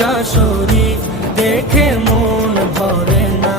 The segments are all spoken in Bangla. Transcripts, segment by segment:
রোজা শরীফ দেখে মন ভরে না,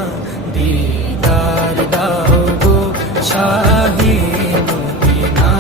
দিদার দাও গো শাহে মদিনা,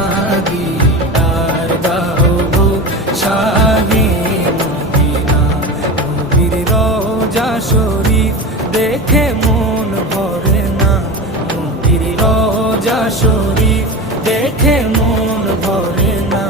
দিদার দাও গো শাহে মদিনা। নবীর রোজা শরীফ দেখে মন ভরে না, নবীর রোজা শরীফ দেখে মন ভরে না,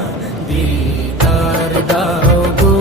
দিদার দাও গো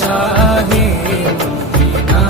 শাহে মদিনা,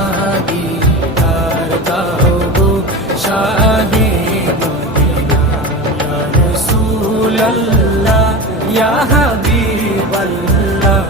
দিদার দাও গো শাহে মদিনা। ইয়া রাসূলাল্লাহ ইয়া হাবিবাল্লাহ,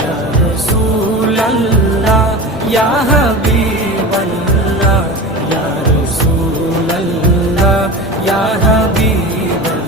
ইয়া রাসূলাল্লাহ ইয়া হাবিবাল্লাহ, ইয়া রাসূলাল্লাহ ইয়া হাবিবাল্লাহ,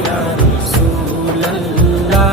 ইয়া রাসূলাল্লাহ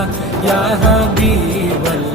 ইয়া হাবিবাল্লাহ।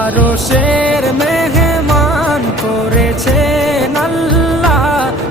আরশের মেহমান করেছেন আল্লাহ,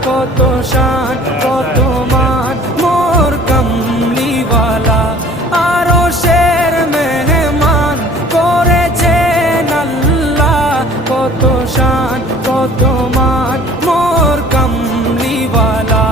কত শান কত মান মোর কামলিওয়ালা। আরশের মেহমান করেছেন আল্লাহ, কত শান কত মান মোর কামলিওয়ালা,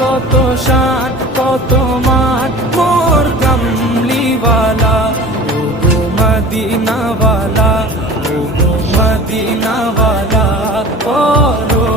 কত শান কত মান মোর কামলিওয়ালা। ও গো মদিনাওয়ালা, ও গো মদিনাওয়ালা, করো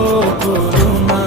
করুণা,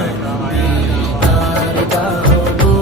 দিদার দাও গো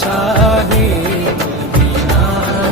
শাহে মদিনা,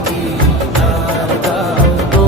দিদার দাও গো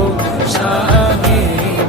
শাহে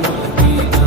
মদিনা।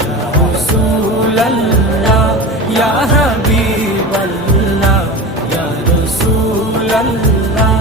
ইয়া রাসূলাল্লাহ ইয়া হাবিবাল্লাহ, ইয়া রাসূলাল্লাহ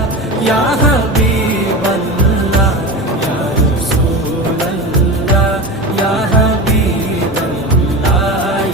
ইয়া হাবিবাল্লাহ, ইয়া রাসূলাল্লাহ ইয়া হাবিবাল্লাহ,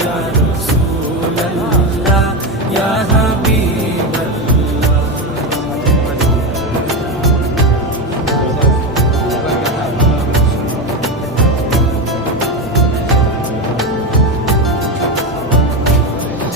ইয়া রাসূলাল্লাহ ইয়া হাবিবাল্লাহ।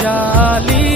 জালি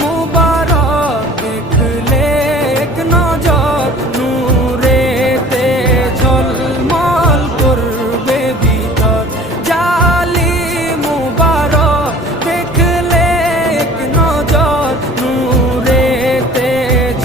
মুবারক দেখলে এক নজর, নূরেতে ঝলমল করবে ভিতর। জালি মুবারক দেখলে এক নজর, নূরেতে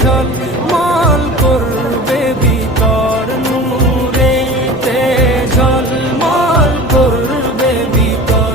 ঝলমল করবে ভিতর, নূরেতে ঝলমল করবে ভিতর।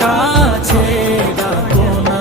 কাছে ডাকো না,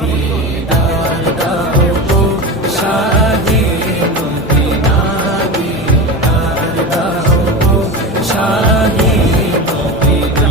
দিদার দাও গো শাহে মদিনা, দিদার দাও গো শাহে মদিনা।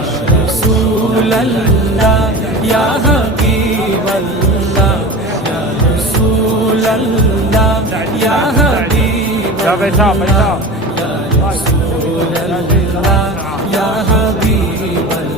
ইয়া রাসূলাল্লাহ ইয়া হাবিবাল্লাহ, ইয়া রাসূলাল্লাহ ইয়া হাবিবাল্লাহ, ইয়া রাসূলাল্লাহ ইয়া হাবিবাল্লাহ,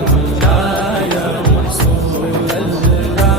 ইয়া রাসূলাল্লাহ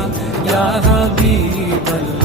ইয়া হাবিবাল্লাহ।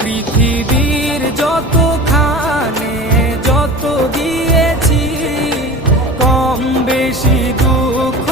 পৃথিবীর যতখানে যত গিয়েছি, কম বেশি দুঃখ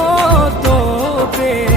তো পেয়েছি।